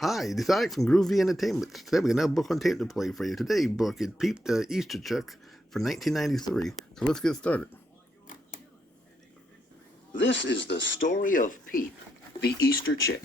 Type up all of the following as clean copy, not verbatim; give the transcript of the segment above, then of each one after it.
Hi, this is Alex from Groovy Entertainment. Today we got another book on tape to play for you. Today's book is Peep the Easter Chick from 1993. So let's get started. This is the story of Peep, the Easter chick.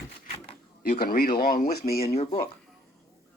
You can read along with me in your book.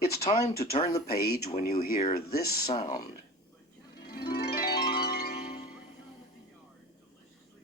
It's time to turn the page when you hear this sound.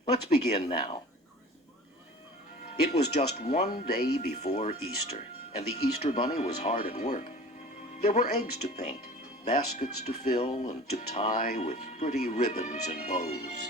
Let's begin now. It was just one day before Easter, and the Easter bunny was hard at work. There were eggs to paint, baskets to fill, and to tie with pretty ribbons and bows.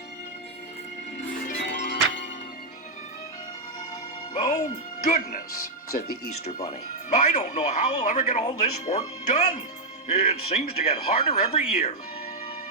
Oh, goodness, Said the Easter bunny. I don't know how I'll ever get all this work done. It seems to get harder every year.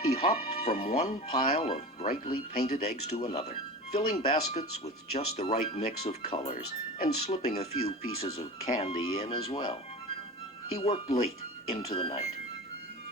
He hopped from one pile of brightly painted eggs to another, filling baskets with just the right mix of colors and slipping a few pieces of candy in as well. He worked late into the night.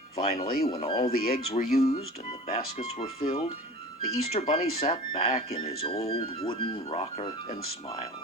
Finally, when all the eggs were used and the baskets were filled, the Easter bunny sat back in his old wooden rocker and smiled.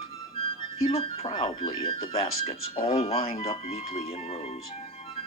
He looked proudly at the baskets all lined up neatly in rows.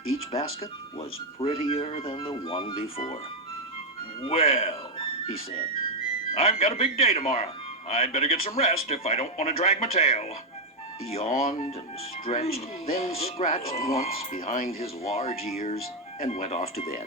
Each basket was prettier than the one before. Well, He said. I've got a big day tomorrow. I'd better get some rest if I don't want to drag my tail. He yawned and stretched, then scratched once behind his large ears and went off to bed.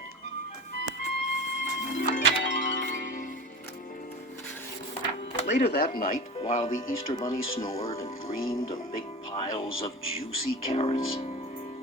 Later that night, while the Easter bunny snored and dreamed of big piles of juicy carrots,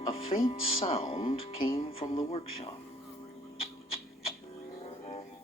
a faint sound came from the workshop.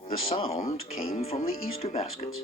The sound came from the Easter baskets.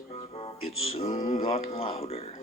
It soon got louder.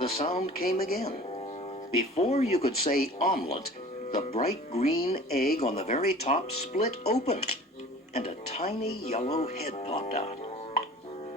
The sound came again. Before you could say omelet, the bright green egg on the very top split open, and a tiny yellow head popped out.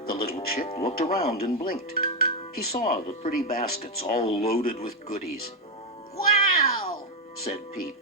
The little chick looked around and blinked. He saw the pretty baskets all loaded with goodies. Wow! Said Peep.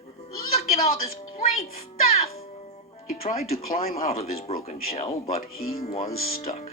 Look at all this great stuff! He tried to climb out of his broken shell, but he was stuck.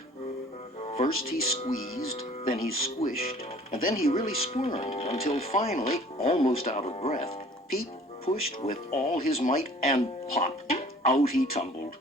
First he squeezed, then he squished, and then he really squirmed until finally, almost out of breath, Peep pushed with all his might and pop! Out he tumbled.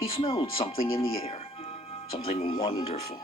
He smelled something in the air, something wonderful.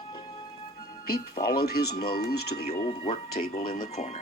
Peep followed his nose to the old work table in the corner.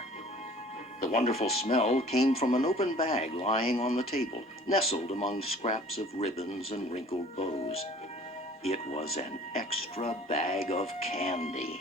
The wonderful smell came from an open bag lying on the table, nestled among scraps of ribbons and wrinkled bows. It was an extra bag of candy.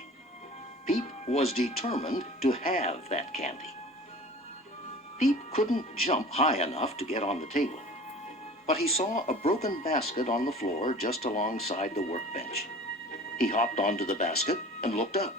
Peep was determined to have that candy. Peep couldn't jump high enough to get on the table, but he saw a broken basket on the floor just alongside the workbench. He hopped onto the basket and looked up.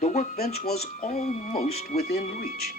The workbench was almost within reach.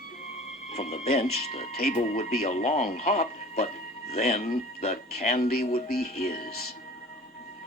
From the bench, the table would be a long hop, but then the candy would be his.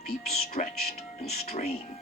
Peep stretched and strained,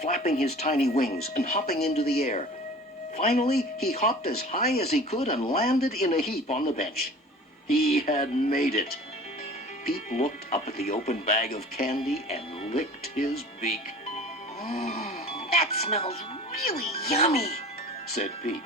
flapping his tiny wings and hopping into the air. Finally, he hopped as high as he could and landed in a heap on the bench. He had made it. Peep looked up at the open bag of candy and licked his beak. That smells really yummy. Said Peep.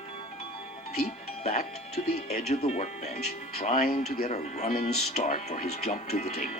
Peep backed to the edge of the workbench, trying to get a running start for his jump to the table.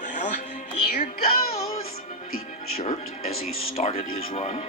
Well, here goes. Peep chirped as he started his run.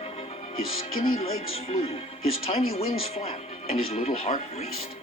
His skinny legs flew, his tiny wings flapped, and his little heart raced.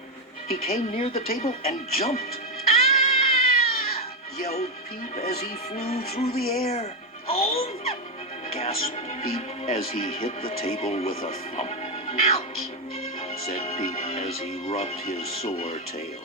He came near the table and jumped, Ah! yelled Peep as he flew through the air. Oh! Gasped Peep as he hit the table with a thump. Ouch! Said Peep as he rubbed his sore tail.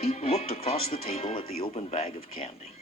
Peep looked across the table at the open bag of candy.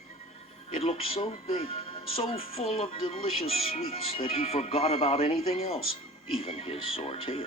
It looked so big, so full of delicious sweets that he forgot about anything else, even his sore tail.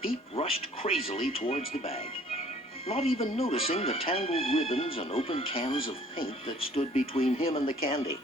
Peep rushed crazily towards the bag, not even noticing the tangled ribbons and open cans of paint that stood between him and the candy.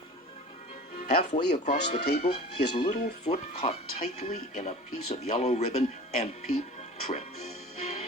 Halfway across the table, his little foot caught tightly in a piece of yellow ribbon, and Peep tripped.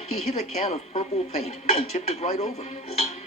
He hit a can of purple paint and tipped it right over.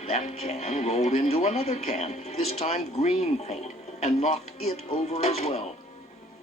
That can rolled into another can, this time green paint, and knocked it over as well.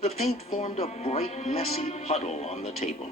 The paint formed a bright, messy puddle on the table.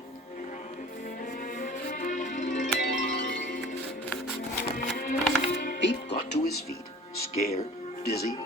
Peep got to his feet, scared, dizzy,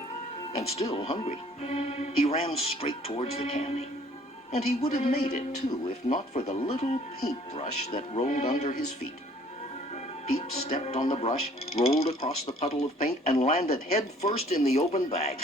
and still hungry. He ran straight towards the candy. And he would have made it, too, if not for the little paintbrush that rolled under his feet. Peep stepped on the brush, rolled across the puddle of paint, and landed head first in the open bag.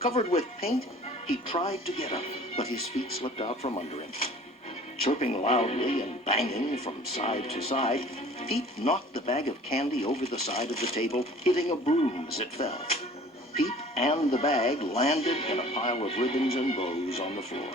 Covered with paint, he tried to get up, but his feet slipped out from under him. Chirping loudly and banging from side to side, Peep knocked the bag of candy over the side of the table, hitting a broom as it fell. Peep and the bag landed in a pile of ribbons and bows on the floor.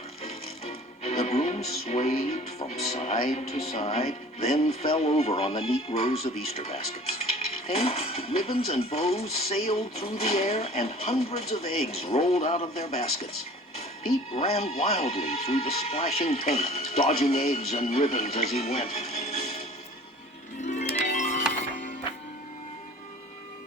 The broom swayed from side to side, then fell over on the neat rows of Easter baskets. Paint, ribbons, and bows sailed through the air, and hundreds of eggs rolled out of their baskets. Peep ran wildly through the splashing paint, dodging eggs and ribbons as he went.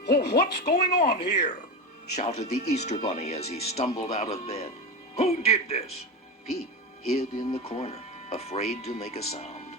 Oh, what's going on here? Shouted the Easter Bunny as he stumbled out of bed. Who did this? Peep hid in the corner, afraid to make a sound.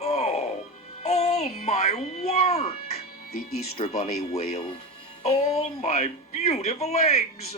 Oh, all my work! The Easter Bunny wailed. All my beautiful eggs!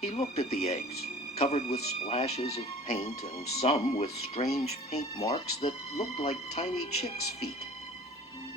He looked at the eggs, covered with splashes of paint and some with strange paint marks that looked like tiny chicks' feet.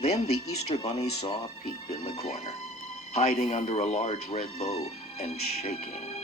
Then the Easter Bunny saw Peep in the corner, hiding under a large red bow and shaking.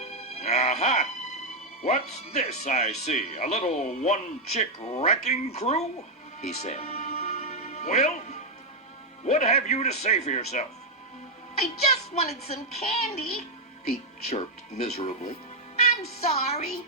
Aha! What's this I see? A little one-chick wrecking crew? He said. Well, what have you to say for yourself? I just wanted some candy. Peep chirped miserably. I'm sorry.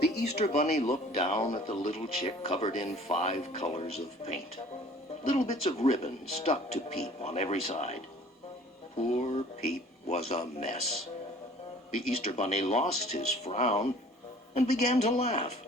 The Easter Bunny looked down at the little chick covered in 5 colors of paint. Little bits of ribbon stuck to Peep on every side. Poor Peep was a mess. The Easter Bunny lost his frown and began to laugh.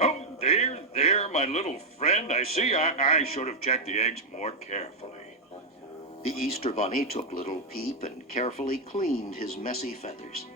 Oh, there, my little friend. I see I should have checked the eggs more carefully. The Easter Bunny took little Peep and carefully cleaned his messy feathers.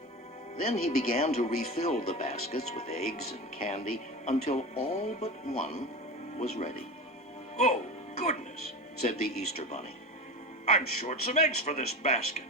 Then he began to refill the baskets with eggs and candy until all but one was ready. Oh, goodness, said the Easter Bunny. I'm short some eggs for this basket.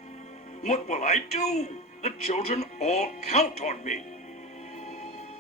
What will I do? The children all count on me.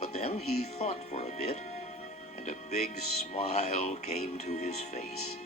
But then he thought for a bit, and a big smile came to his face.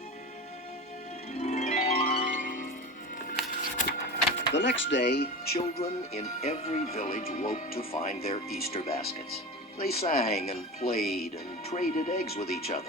The next day, children in every village woke to find their Easter baskets. They sang and played and traded eggs with each other.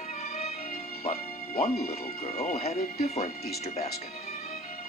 But one little girl had a different Easter basket.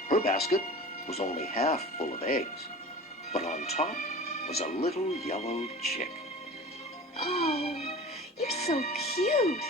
Her basket was only half full of eggs, but on top was a little yellow chick. Oh, you're so cute.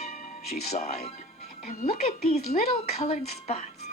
She sighed. And look at these little colored spots.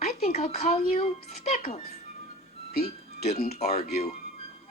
I think I'll call you Speckles. Pete didn't argue.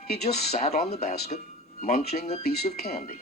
He just sat on the basket, munching a piece of candy.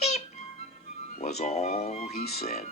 Peep. Was all he said.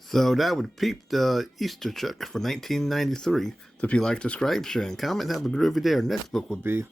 So that would Peep the Easter Chuck for 1993. So if you like, subscribe, share, and comment, have a groovy day. Our next book would be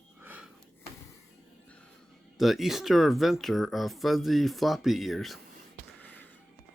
The Easter Adventure of Fuzzy Floppy Ears.